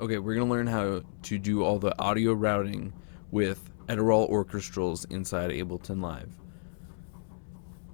Okay, we're gonna learn how to do all the audio routing with Edirol Orchestrals inside Ableton Live.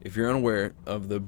If you're unaware of the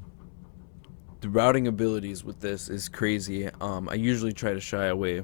routing abilities with this is crazy. I usually try to shy away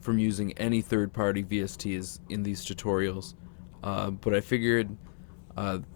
from using any third-party VSTs in these tutorials, but I figured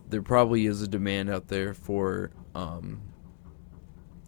there probably is a demand out there for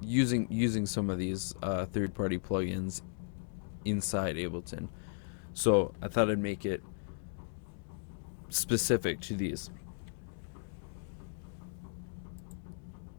using some of these third-party plugins inside Ableton. So I thought I'd make it specific to these.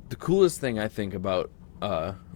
The coolest thing I think about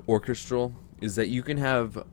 Orchestral is that you can have,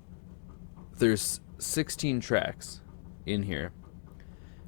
there's 16 tracks in here.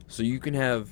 So you can have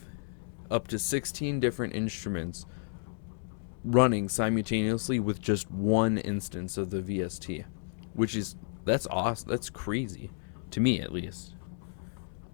up to 16 different instruments running simultaneously with just one instance of the VST, which is, that's awesome. That's crazy to me, at least.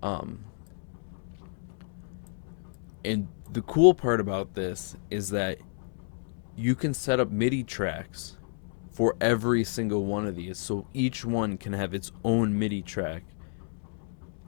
And the cool part about this is that you can set up MIDI tracks for every single one of these, so each one can have its own MIDI track,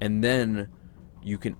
and then you can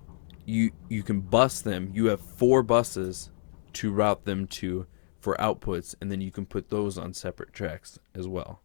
bus them. You have 4 buses to route them to for outputs, and then you can put those on separate tracks as well.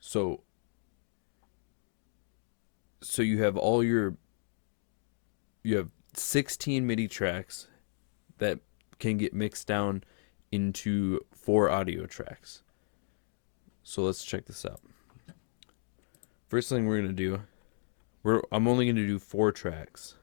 So you have you have 16 MIDI tracks that can get mixed down into 4 audio tracks. So let's check this out. First thing we're going to do, I'm only going to do 4 tracks.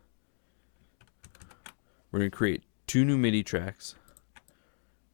We're going to create 2 new MIDI tracks.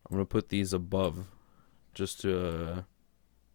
I'm going to put these above just to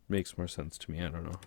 makes more sense to me. I don't know.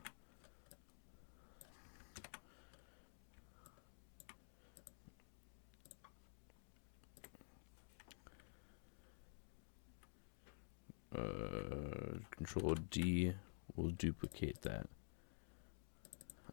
Control D will duplicate that.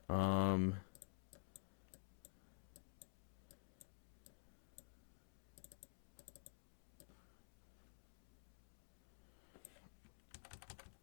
I'm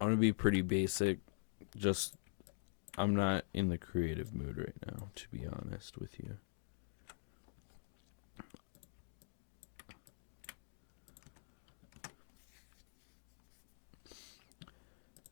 gonna be pretty basic. Just, I'm not in the creative mood right now, to be honest with you.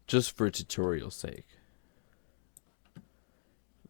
Just for tutorial sake.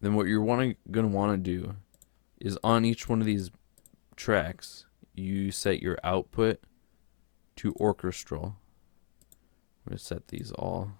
Then what you're gonna want to do is on each one of these tracks, you set your output to orchestral. I'm gonna set these all.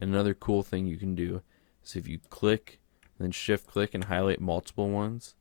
And another cool thing you can do is if you click, then shift click and highlight multiple ones,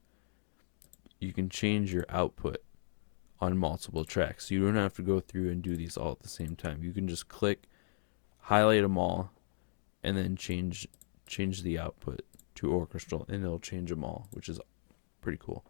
you can change your output on multiple tracks. So you don't have to go through and do these all at the same time. You can just click, highlight them all, and then change the output to orchestral, and it'll change them all, which is pretty cool.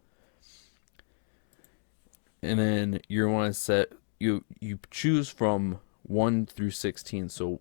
And then you want to set, you choose from 1 through 16. So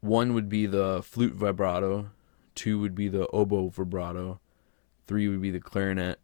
1 would be the flute vibrato, 2 would be the oboe vibrato, 3 would be the clarinet,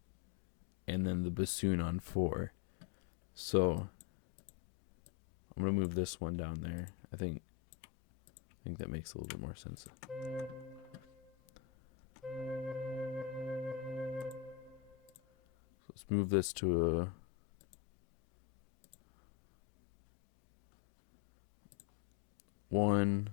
and then the bassoon on 4. So I'm gonna move this one down there. I think that makes a little bit more sense. Let's move this to a 1,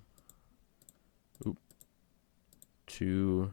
2,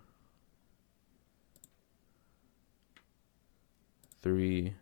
3,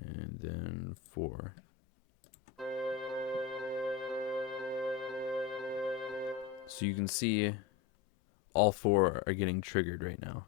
and then 4. So you can see all 4 are getting triggered right now.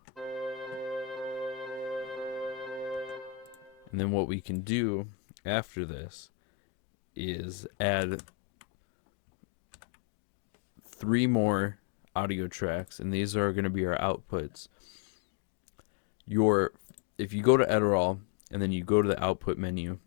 And then what we can do after this is add 3 more audio tracks, and these are going to be our outputs. If you go to Edirol and then you go to the output menu,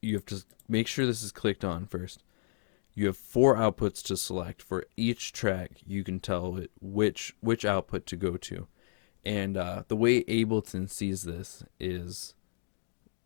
you have to make sure this is clicked on first. You have 4 outputs to select. For each track, you can tell it which output to go to. And the way Ableton sees this is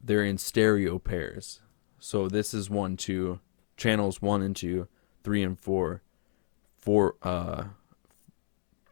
they're in stereo pairs. So this is 1, 2, channels 1 and 2, 3 and 4, 4,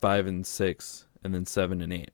5 and 6, and then 7 and 8.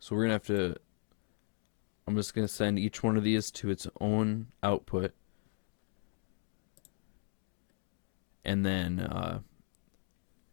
So we're gonna have to. I'm just gonna send each one of these to its own output, and then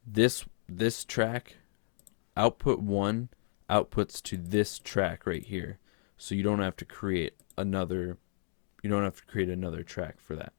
this track, output 1 outputs to this track right here. So you don't have to create another. You don't have to create another track for that.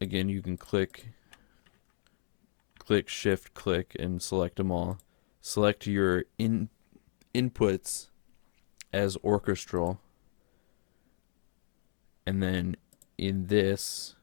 Again, you can click shift click and select them all. Select your inputs as orchestral, and then in this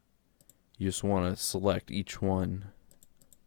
you just want to select each one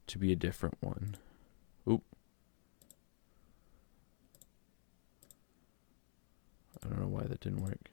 to be a different one. Oop. I don't know why that didn't work.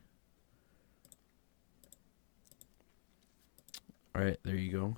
Alright, there you go.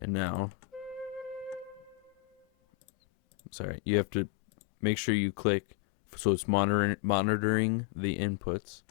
And now, sorry, you have to make sure you click so it's monitoring the inputs.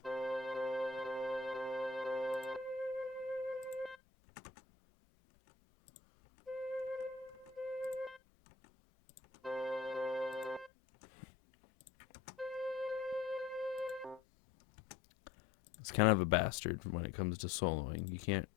It's kind of a bastard when it comes to soloing. You can't.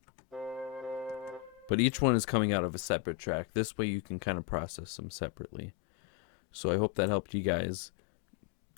But each one is coming out of a separate track. This way you can kind of process them separately. So I hope that helped you guys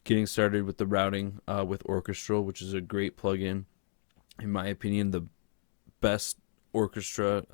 getting started with the routing with Orchestral, which is a great plugin. In my opinion, the best orchestra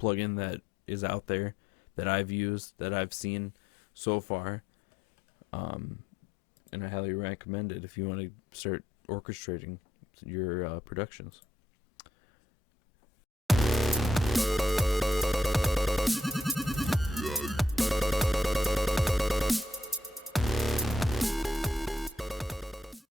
plugin that is out there that I've used, that I've seen so far. And I highly recommend it if you want to start orchestrating your productions.